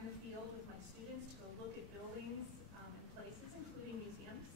in the field with my students to go look at buildings and places, including museums.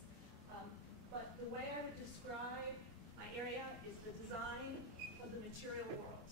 But the way I would describe my area is the design of the material world.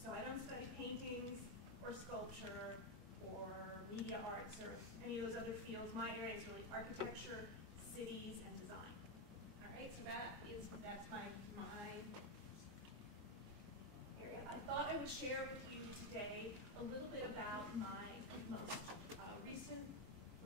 So I don't study paintings or sculpture or media arts or any of those other fields. My area is really architecture, cities, and design. All right, so that's my area. I thought I would share with you today a little bit about my most recent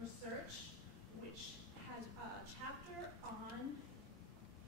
research, which has a chapter on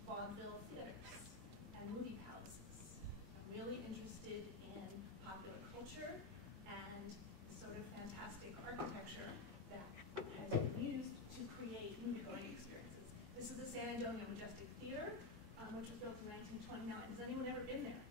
vaudeville theaters and movie palaces. I'm really interested in popular culture and the sort of fantastic architecture that has been used to create movie-going experiences. This is the San Antonio Majestic Theater, which was built in 1929. Has anyone ever been there?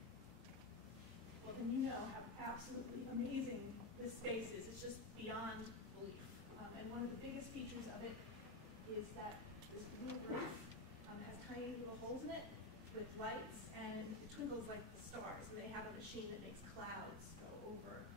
Well, then you know how absolutely amazing this space is. It's just beyond belief. And one of the biggest features of it is that this blue roof has tiny little holes in it with lights, and it twinkles like the stars. And they have a machine that makes clouds go over,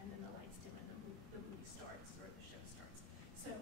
and then the lights dim and the movie starts, or the show starts. So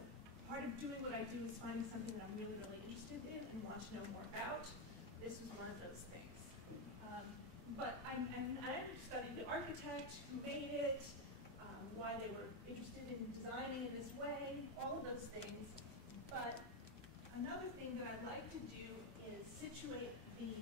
part of doing what I do is finding something that I'm really, really interested in and want to know more about. This was one of those things. But I studied the architect who made it, why they were interested in designing in this way, all of those things. But another thing that I'd like to do is situate the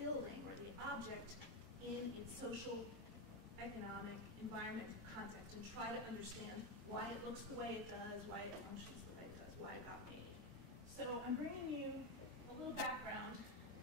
building or the object in its social, economic, environment context and try to understand why it looks the way it does, why it functions the way it does, why it got made. So I'm bringing you a little background,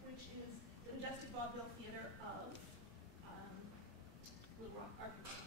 which is the Majestic Vaudeville Theater of Little Rock, Arkansas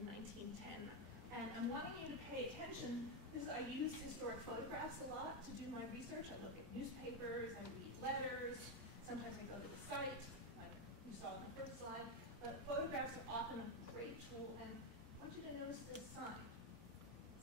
in 1910. And I'm wanting you to pay attention. I use historic photographs a lot to do my research. I look at newspapers, I read letters, sometimes I go to the site, like you saw in the first slide. But photographs are often a great tool, and I want you to notice this sign.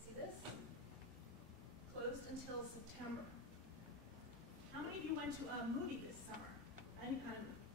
See this? Closed until September. How many of you went to a movie this summer? Any kind of movie?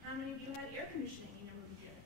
How many of you had air conditioning in your movie theater?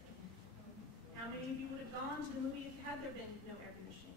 How many of you would have gone to the movie had there been no air conditioning?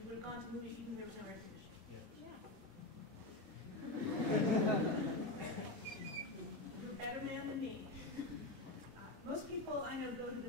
You would have gone to the movie even if there was no air conditioning? Yeah. You're a better man than me. Most people I know go to the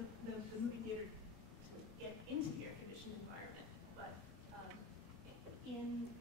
movie theater to get into the air-conditioned environment, but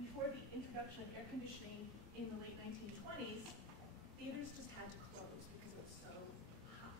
before the introduction of air conditioning in the late 1920s, theaters just had to close because it was so hot,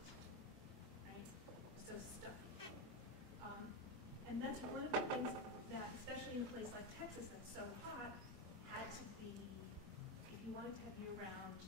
right? So stuffy. And that's one of the things that, especially in a place like Texas that's so hot, had to be, if you wanted to have year-round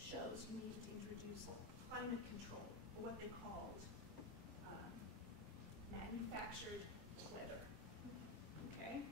shows, you needed to introduce climate control, or what they called manufactured weather. Okay?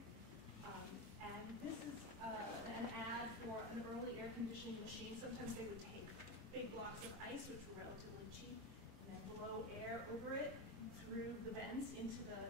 And this is an ad for an early air conditioning machine. Sometimes they would take big blocks of ice, which were relatively cheap, and then blow air over it through the vents into the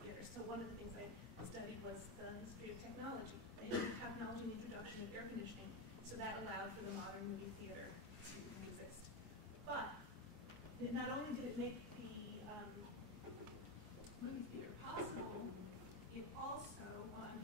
theater. So one of the things I studied was the history of technology, the technology and introduction of air conditioning. So that allowed for the modern movie theater to exist. But not only did it make the movie theater possible, it also,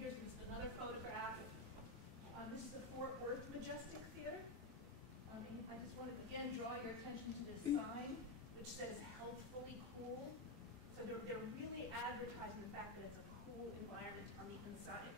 here's just another photograph. This is the Fort Worth Majestic Theater. I just want to, again, draw your attention to this sign, which says healthfully cool. So they're really advertising the fact that it's a cool environment on the inside.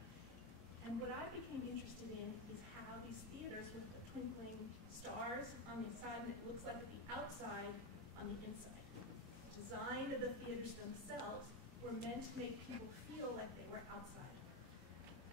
And what I became interested in is how these theaters with the twinkling stars on the inside, and it looks like the outside on the inside. The design of the theaters themselves were meant to make people feel like they were outside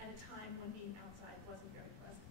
at a time when being outside wasn't very pleasant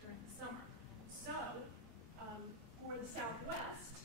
during the summer. So, for the Southwest,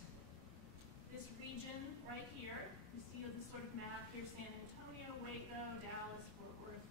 this region right here, you see this sort of map here, San Antonio, Waco, Dallas, Fort Worth.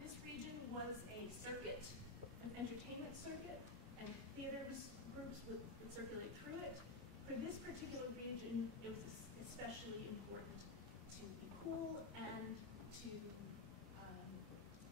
This region was a circuit, an entertainment circuit, and theaters groups would circulate through it. For this particular region, it was especially important to be cool and to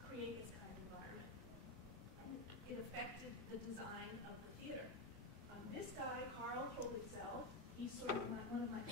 create this kind of environment. It affected the design of the theater. This guy, Carl Holitzel, he's sort of one of my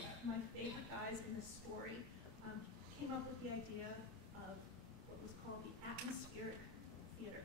came up with the idea of what was called the atmospheric theater.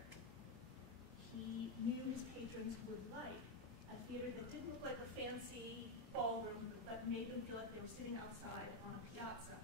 He knew his patrons would like a theater that didn't look like a fancy ballroom, but made them feel like they were sitting outside on a piazza.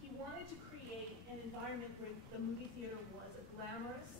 He wanted to create an environment where the movie theater was a glamorous,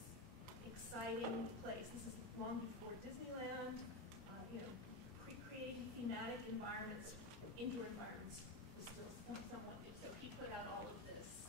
exciting place. This is long before Disneyland. Creating thematic environments, indoor environments, was still somewhat new. So he put out all of this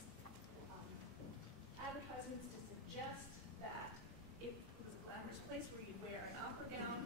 advertisements to suggest that it was a glamorous place where you'd wear an opera gown.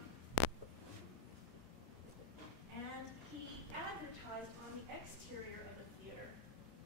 And he advertised on the exterior of the theater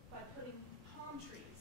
by putting palm trees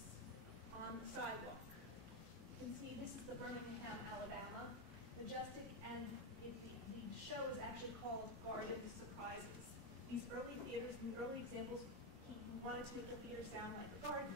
on the sidewalk. You can see this is the Birmingham, Alabama, Majestic, and the show is actually called Garden Surprises. These early theaters, in the early examples, he wanted to make the theater sound like a garden.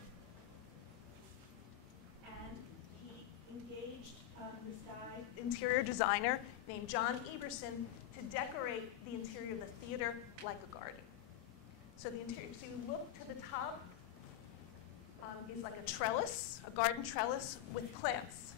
And he engaged this guy, interior designer named John Eberson, to decorate the interior of the theater like a garden. So the interior, so you look to the top, is like a trellis, a garden trellis with plants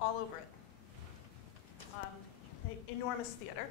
all over it. An enormous theater.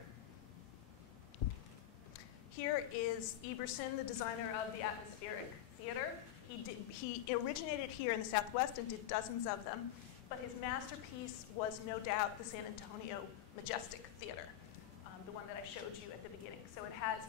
Here is Eberson, the designer of the atmospheric theater. He originated here in the Southwest and did dozens of them, but his masterpiece was no doubt the San Antonio Majestic Theater, the one that I showed you at the beginning. So it has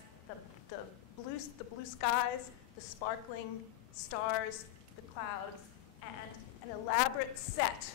the blue skies, the sparkling stars, the clouds, and an elaborate set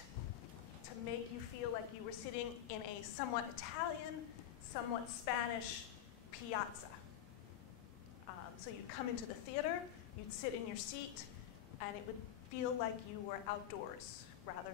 to make you feel like you were sitting in a somewhat Italian, somewhat Spanish piazza. So you'd come into the theater, you'd sit in your seat, and it would feel like you were outdoors rather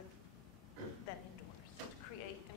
than indoors. So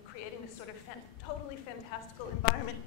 creating this sort of totally fantastical environment,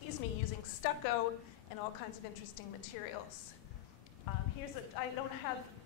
using stucco and all kinds of interesting materials.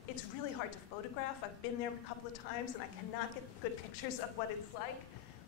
It's really hard to photograph. I've been there a couple of times and I cannot get good pictures of what it's like,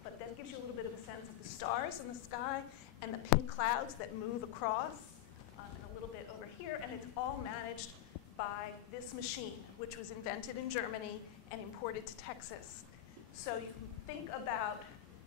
but that gives you a little bit of a sense of the stars in the sky and the pink clouds that move across, and a little bit over here, and it's all managed by this machine, which was invented in Germany and imported to Texas. So you can think about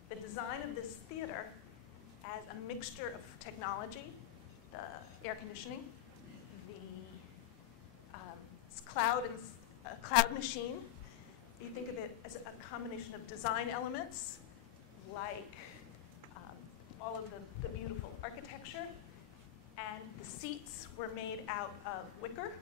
the design of this theater as a mixture of technology, the air conditioning, the cloud machine. You think of it as a combination of design elements, like all of the beautiful architecture, and the seats were made out of wicker,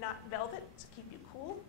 not velvet, to keep you cool,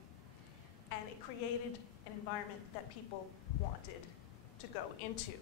and it created an environment that people wanted to go into.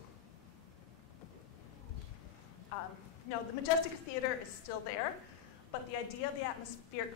No, the Majestic Theater is still there, but the idea of the atmospheric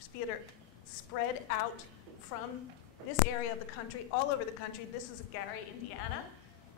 theater spread out from this area of the country, all over the country. This is Gary, Indiana.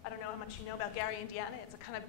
I don't know how much you know about Gary, Indiana. It's a kind of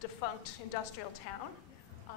defunct industrial town.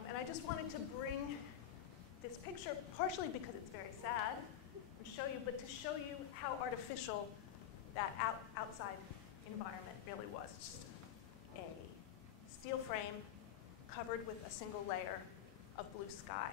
And I just wanted to bring this picture, partially because it's very sad, and show you, but to show you how artificial that outside environment really was. It's just a steel frame covered with a single layer of blue sky,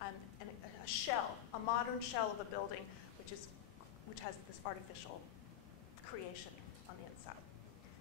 and a shell, a modern shell of a building, which has this artificial creation on the inside.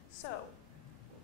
So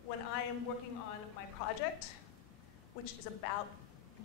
when I am working on my project, which is about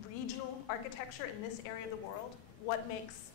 regional architecture in this area of the world, what makes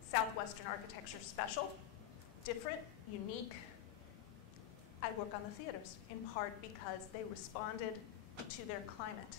Southwestern architecture special, different, unique, I work on the theaters, in part because they responded to their climate,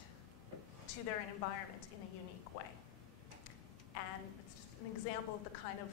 to their environment in a unique way. And it's just an example of the kind of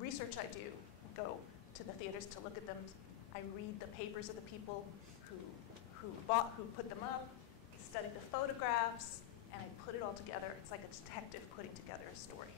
research I do. I go to the theaters to look at them. I read the papers of the people who put them up, study the photographs, and I put it all together. It's like a detective putting together a story.